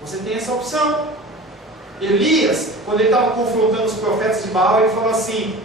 Você tem essa opção. Elias, quando ele estava confrontando os profetas de Baal, ele falou assim: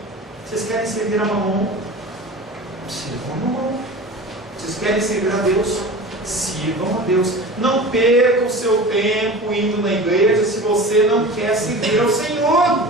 vocês querem servir a Mamon? Sirvam a Mamon. Vocês querem servir a Deus? Sirvam a Deus. Não perca o seu tempo indo na igreja se você não quer servir ao Senhor.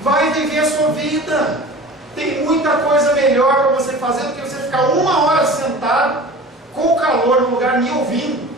Vai viver a sua vida. Tem muita coisa melhor para você fazer do que você ficar 1 hora sentado com calor no lugar me ouvindo.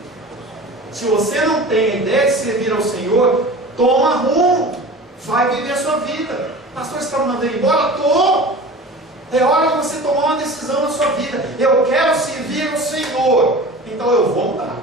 Se você não tem a ideia de servir ao Senhor, toma rumo. Vai viver a sua vida. Pastor, você está me mandando embora? Estou. É hora de você tomar uma decisão na sua vida. Eu quero servir ao Senhor. Então eu vou mudar.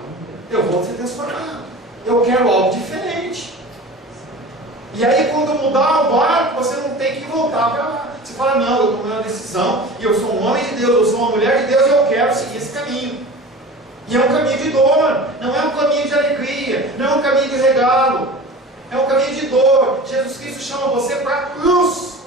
Eu vou ser transformado. Eu quero algo diferente. E aí quando mudar o barco, você não tem que voltar para lá. Você fala: não, eu tomei uma decisão, e eu sou um homem de Deus, eu sou uma mulher de Deus, e eu quero seguir esse caminho. E é um caminho de dor, não é um caminho de alegria, não é um caminho de regalo, é um caminho de dor. Jesus Cristo chama você para a cruz.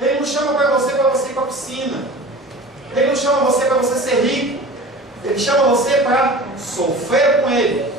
Ele não chama para você ir para a piscina. Ele não chama você para você ser rico. Ele chama você para sofrer com Ele.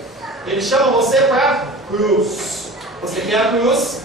Ele chama você para a cruz. Você quer a cruz?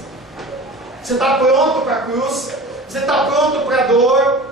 Você está pronto para a cruz? Você está pronto para a dor?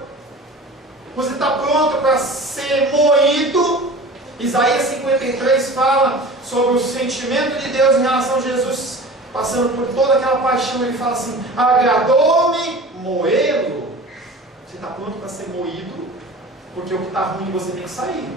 Você está pronto para ser moído? Isaías 53 fala sobre o sentimento de Deus em relação a Jesus, passando por toda aquela paixão. Ele fala assim: agradou-me moê-lo. Você está pronto para ser moído? Porque o que está ruim de você tem que sair.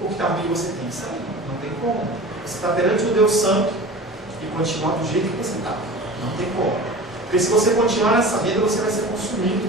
O que está ruim de você tem que sair. Não tem como. Você está perante o Deus Santo e continuar do jeito que você está. Não tem como. Porque se você continuar nessa vida, você vai ser consumido.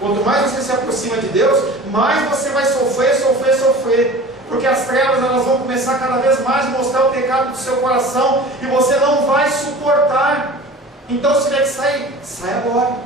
Quanto mais você se aproxima de Deus, mais você vai sofrer. Porque as trevas elas vão começar cada vez mais a mostrar o pecado do seu coração e você não vai suportar. Então se tiver que sair, sai agora.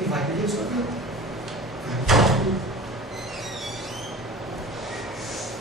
E vai viver a sua vida.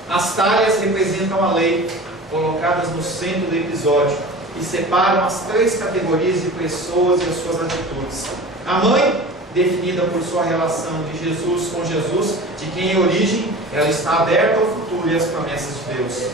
As talhas representam a lei, colocadas no centro do episódio, e separam as 3 categorias de pessoas e as suas atitudes. A mãe, definida por sua relação de Jesus com Jesus, de quem é origem, ela está aberta ao futuro e às promessas de Deus.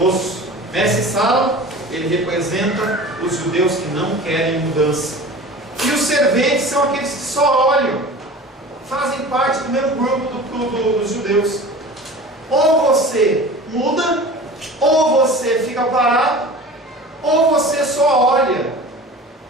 Os mestre Sala, ele representa os judeus que não querem mudança. E os serventes são aqueles que só olham, fazem parte do mesmo grupo dos judeus. Ou você muda, ou você fica parado, ou você só olha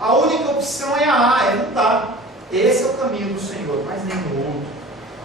a única opção é a A, é não dar. Esse é o caminho do Senhor, mas nenhum outro.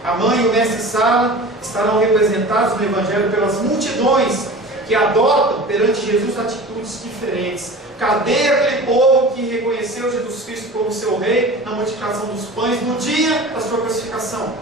A mãe e o mestre Sala estarão representados no Evangelho pelas multidões que adotam perante Jesus atitudes diferentes. Cadê aquele povo que reconheceu Jesus Cristo como seu rei na multiplicação dos pães no dia da sua crucificação?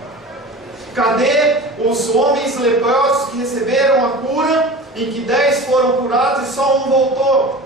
Cadê os homens leprosos que receberam a cura, em que 10 foram curados e só um voltou?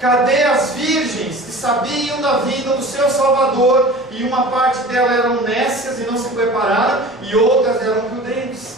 Cadê as virgens que sabiam da vinda do seu Salvador e uma parte delas eram nécias e não se prepararam e outras eram prudentes?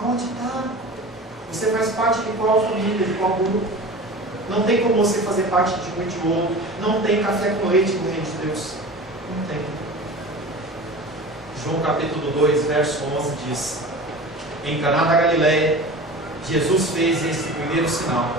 Aonde está? Você faz parte de qual família, de qual grupo? Não tem como você fazer parte de um e de outro. Não tem café com leite no reino de Deus. Não tem. João capítulo 2, verso 11 diz: em Caná da Galileia, Jesus fez esse primeiro sinal.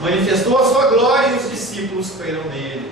Manifestou a sua glória e os discípulos creram nele.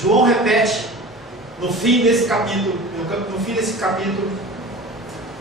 João repete no fim desse capítulo,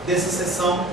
dessa sessão,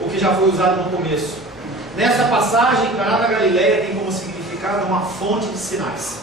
o que já foi usado no começo. Nessa passagem, Caná da Galileia tem como significado uma fonte de sinais.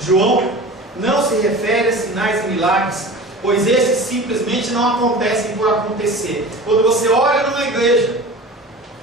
João não se refere a sinais e milagres, pois esses simplesmente não acontecem por acontecer. Quando você olha numa igreja,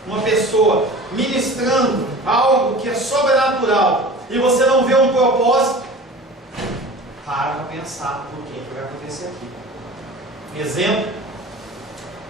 uma pessoa ministrando algo que é sobrenatural, e você não vê um propósito, para pensar por que vai acontecer aqui. Exemplo: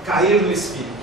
cair no Espírito.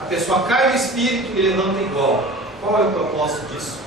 A pessoa cai no Espírito e levanta igual. Qual é o propósito disso?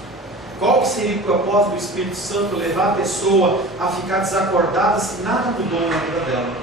Qual que seria o propósito do Espírito Santo levar a pessoa a ficar desacordada se nada mudou na vida dela?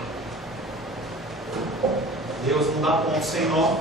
Deus não dá ponto sem nó.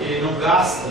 Ele não gasta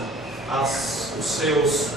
os seus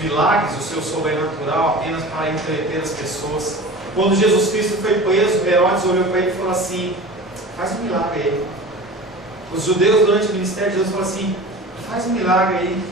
milagres, o seu sobrenatural apenas para entreter as pessoas. Quando Jesus Cristo foi preso, Herodes olhou para ele e falou assim: faz um milagre aí. Os judeus durante o ministério de Jesus falaram assim: faz um milagre aí.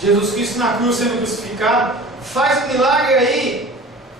Jesus Cristo na cruz sendo crucificado, faz um milagre aí.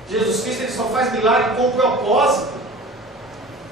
Jesus Cristo, ele só faz milagre com propósito.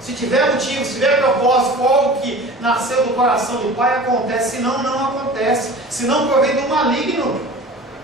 Se tiver motivo, se tiver propósito, algo que nasceu do coração do Pai, acontece. Senão, não acontece. Se não provém do maligno.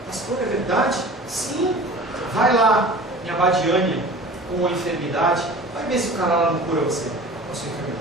Pastor, é verdade? Sim. Vai lá em Abadiânia com uma enfermidade, vai ver se o cara lá não cura você.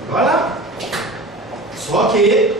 Vai lá. Só que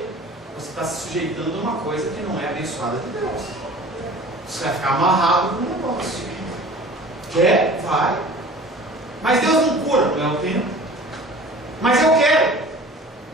você está se sujeitando a uma coisa que não é abençoada de Deus. Você vai ficar amarrado com o negócio. Quer? Vai. Mas Deus não cura, não é o tempo. Mas eu quero.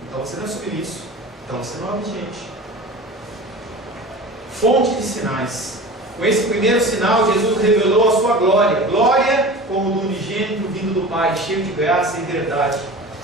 Então você não é submisso. Então você não é obediente. Fonte de sinais. Com esse primeiro sinal, Jesus revelou a sua glória. Glória como do unigênito vindo do Pai, cheio de graça e verdade.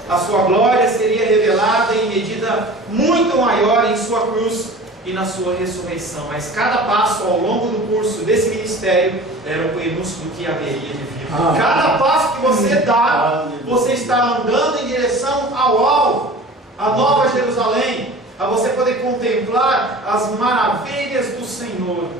A sua glória seria revelada em medida muito maior em sua cruz e na sua ressurreição. Mas cada passo ao longo do curso desse ministério era o prenúncio do que haveria de vir. Cada passo que você dá, você está andando em direção ao alvo, a Nova Jerusalém, a você poder contemplar as maravilhas do Senhor.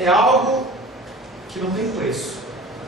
É algo que não tem preço.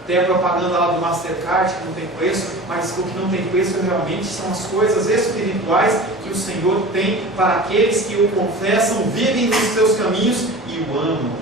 Tem a propaganda lá do Mastercard que não tem preço, mas o que não tem preço realmente são as coisas espirituais que o Senhor tem para aqueles que o confessam, vivem nos seus caminhos e o amam.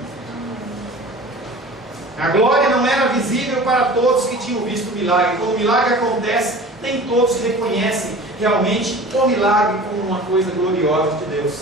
A glória não era visível para todos que tinham visto o milagre. Quando o milagre acontece, nem todos reconhecem realmente o milagre como uma coisa gloriosa de Deus.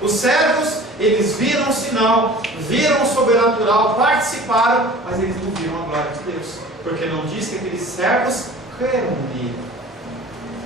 Os servos, eles viram o sinal, viram o sobrenatural, participaram, mas eles não viram a glória de Deus, porque não diz que aqueles servos creram nele.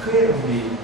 Creram nele.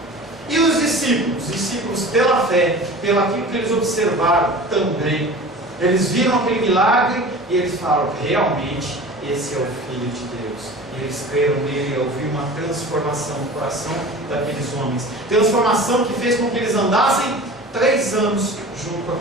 E os discípulos? Os discípulos pela fé, pelo aquilo que eles observaram também. Eles viram aquele milagre e eles falaram: realmente esse é o Filho de Deus. E eles creram nele e houve uma transformação no coração daqueles homens. Transformação que fez com que eles andassem 3 anos junto com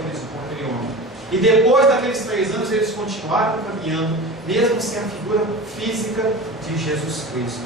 aquele homem. E depois daqueles 3 anos eles continuaram caminhando, mesmo sem a figura física de Jesus Cristo.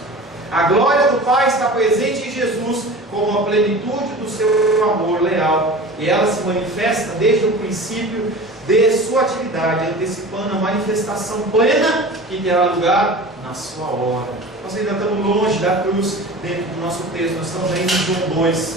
A glória do Pai está presente em Jesus como a plenitude do seu amor leal. E ela se manifesta desde o princípio de sua atividade, antecipando a manifestação plena que terá lugar na sua hora. Nós ainda estamos longe da cruz dentro do nosso texto. Nós estamos ainda em João 2.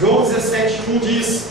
João 17:1 diz: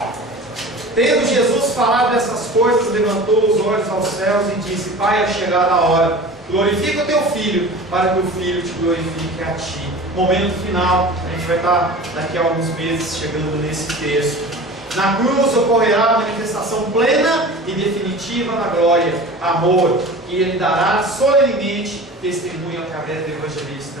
Tendo Jesus falado essas coisas, levantou os olhos aos céus e disse: Pai, é chegada a hora, glorifica o teu Filho, para que o Filho te glorifique a ti. Momento final, a gente vai estar daqui a alguns meses chegando nesse texto. Na cruz ocorrerá a manifestação plena e definitiva da glória, amor, que ele dará solenemente testemunho através do evangelista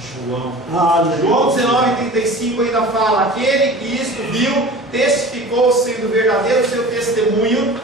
João. João 19,35 ainda fala: aquele que isto viu, testificou sendo verdadeiro o seu testemunho.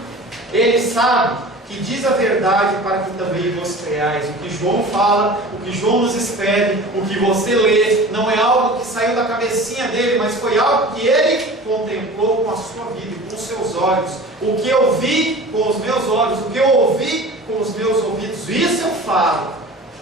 Ele sabe que diz a verdade, para que também vos creais. O que João fala, o que João nos escreve, o que você lê, não é algo que saiu da cabecinha dele, mas foi algo que ele contemplou com a sua vida, com os seus olhos. O que eu vi com os meus olhos, o que eu ouvi com os meus ouvidos, isso eu falo.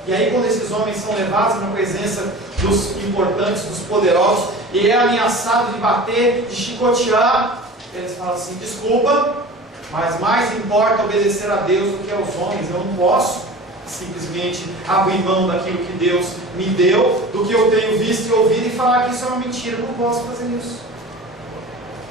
E aí, quando esses homens são levados na presença dos importantes, dos poderosos, e é ameaçado de bater, de chicotear, eles falam assim: desculpa, mas mais importa obedecer a Deus do que aos homens. Eu não posso simplesmente abrir mão daquilo que Deus me deu, do que eu tenho visto e ouvido, e falar que isso é uma mentira. Eu não posso fazer isso.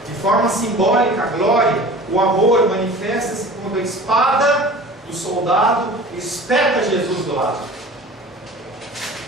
De forma simbólica, a glória, o amor manifesta-se quando a espada do soldado espeta Jesus do lado.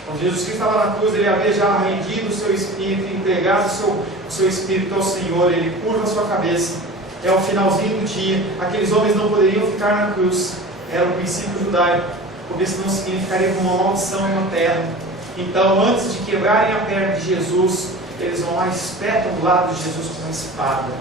Quando Jesus Cristo estava na cruz, ele havia já rendido o seu espírito, entregado o seu espírito ao Senhor. Ele curva a sua cabeça. É o finalzinho do dia. Aqueles homens não poderiam ficar na cruz. Era o princípio judaico, porque senão significaria uma maldição na terra. Então, antes de quebrarem a perna de Jesus, eles vão lá e espetam do lado de Jesus com uma espada.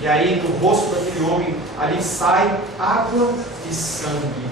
E aí, no rosto daquele homem, ali sai água e sangue.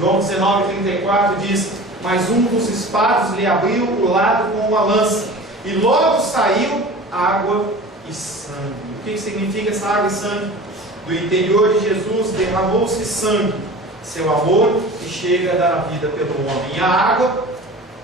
João 19,34 diz: mas um dos espados lhe abriu o lado com uma lança, e logo saiu água e sangue. O que significa essa água e sangue? Do interior de Jesus derramou-se sangue, seu amor que chega a dar a vida pelo homem. E a água,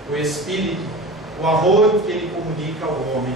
o Espírito, o amor que ele comunica ao homem.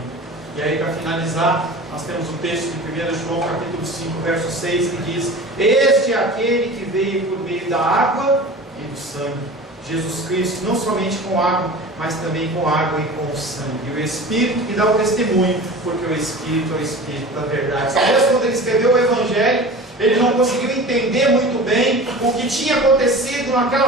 E aí, para finalizar, nós temos o texto de 1 João capítulo 5, verso 6, que diz: este é aquele que veio por meio da água e do sangue. Jesus Cristo, não somente com água, mas também com água e com o sangue. E o Espírito que dá o testemunho, porque o Espírito é o Espírito da verdade. Talvez quando ele escreveu o Evangelho, ele não conseguiu entender muito bem o que tinha acontecido naquela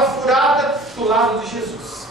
furada do lado de Jesus.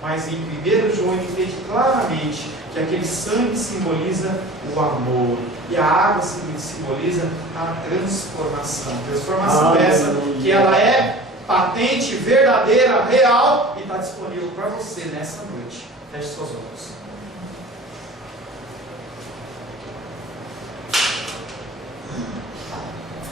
Mas em 1 João ele entende claramente que aquele sangue simboliza o amor e a água simboliza a transformação. Transformação essa que ela é patente, verdadeira, real e está disponível para você nessa noite. Feche seus olhos.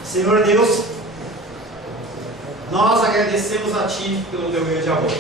Senhor Deus, nós agradecemos a Ti pelo Teu grande amor.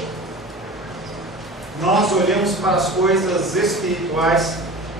Nós olhamos para as coisas espirituais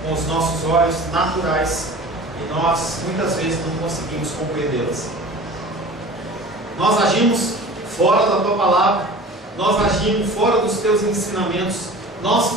com os nossos olhos naturais e nós muitas vezes não conseguimos compreendê-las. Nós agimos fora da Tua palavra, nós agimos fora dos Teus ensinamentos, nós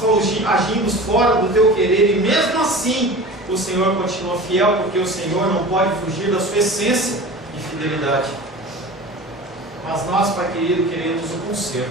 agimos fora do Teu querer, e mesmo assim o Senhor continua fiel, porque o Senhor não pode fugir da sua essência de fidelidade. Mas nós, Pai querido, queremos o conserto,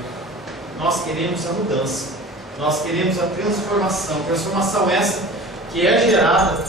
nós queremos a mudança, nós queremos a transformação, transformação essa que é gerada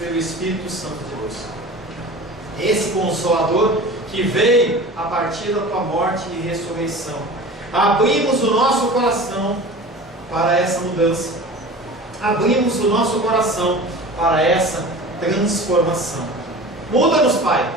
pelo Espírito Santo de Deus. Esse Consolador que veio a partir da Tua morte e ressurreição. Abrimos o nosso coração para essa mudança. Abrimos o nosso coração para essa transformação. Muda-nos, Pai.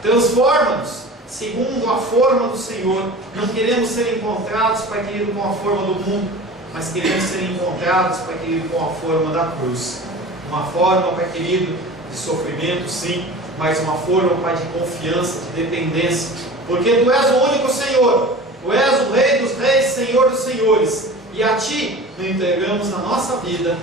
Transforma-nos segundo a forma do Senhor. Não queremos ser encontrados, Pai querido, com a forma do mundo, mas queremos ser encontrados, Pai querido, com a forma da cruz. Uma forma, Pai querido, de sofrimento, sim, mas uma forma, Pai, de confiança, de dependência, porque Tu és o único Senhor, Tu és o Rei dos Reis, Senhor dos Senhores, e a Ti nos entregamos a nossa vida,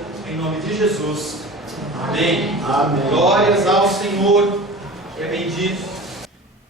em nome de Jesus. Amém. Amém. Glórias ao Senhor, que é bendito.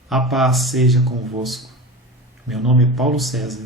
A paz seja convosco. Meu nome é Paulo César,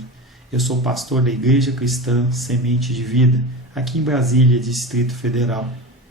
eu sou pastor da Igreja Cristã Semente de Vida, aqui em Brasília, Distrito Federal.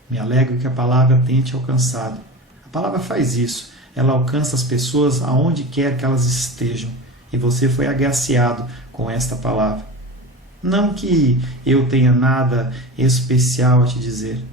Me alegro que a palavra tenha te alcançado. A palavra faz isso, ela alcança as pessoas aonde quer que elas estejam, e você foi agraciado com esta palavra. Não que eu tenha nada especial a te dizer,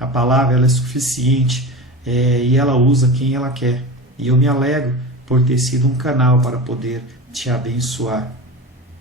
a palavra ela é suficiente, e ela usa quem ela quer. E eu me alegro por ter sido um canal para poder te abençoar.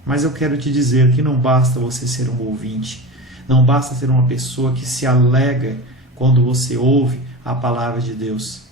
Mas eu quero te dizer que não basta você ser um ouvinte, não basta ser uma pessoa que se alegra quando você ouve a palavra de Deus.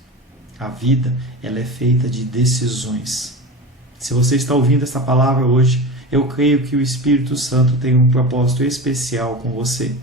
A vida, ela é feita de decisões. Se você está ouvindo essa palavra hoje, eu creio que o Espírito Santo tem um propósito especial com você.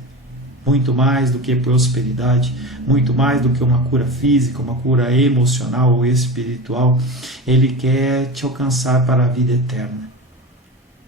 Muito mais do que prosperidade, muito mais do que uma cura física, uma cura emocional ou espiritual, Ele quer te alcançar para a vida eterna.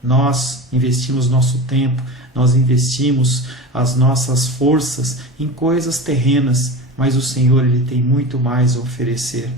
Nós investimos nosso tempo, nós investimos as nossas forças em coisas terrenas, mas o Senhor, Ele tem muito mais a oferecer.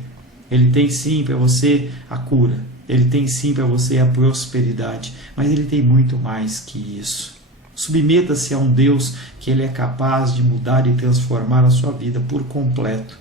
Ele tem sim para você a cura, Ele tem sim para você a prosperidade, mas Ele tem muito mais que isso. Submeta-se a um Deus que Ele é capaz de mudar e transformar a sua vida por completo.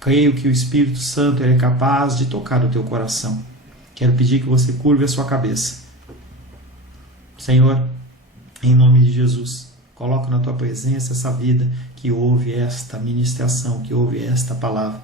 Creio que o Espírito Santo é capaz de tocar o teu coração. Quero pedir que você curve a sua cabeça. Senhor, em nome de Jesus, coloco na tua presença essa vida que ouve esta ministração, que ouve esta palavra.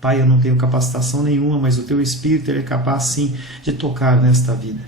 Pai, eu não tenho capacitação nenhuma, mas o teu Espírito Ele é capaz sim de tocar nesta vida,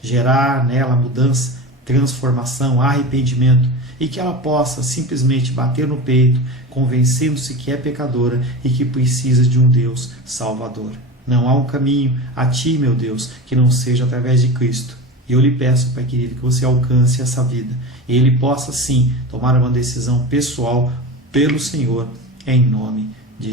gerar nela mudança, transformação, arrependimento, e que ela possa simplesmente bater no peito, convencendo-se que é pecadora e que precisa de um Deus salvador. Não há um caminho a ti, meu Deus, que não seja através de Cristo. E eu lhe peço, Pai querido, que você alcance essa vida e ele possa sim tomar uma decisão pessoal pelo Senhor, em nome de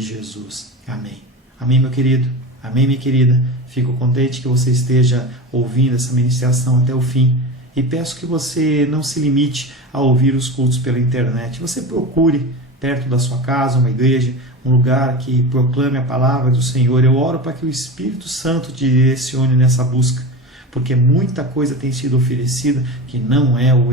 Jesus. Amém. Amém, meu querido. Amém, minha querida. Fico contente que você esteja ouvindo essa ministração até o fim. E peço que você não se limite a ouvir os cultos pela internet. Você procure perto da sua casa uma igreja, um lugar que proclame a palavra do Senhor. Eu oro para que o Espírito Santo te direcione nessa busca, porque muita coisa tem sido oferecida que não é o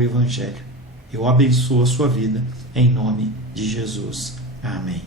Evangelho. Eu abençoo a sua vida em nome de Jesus. Amém.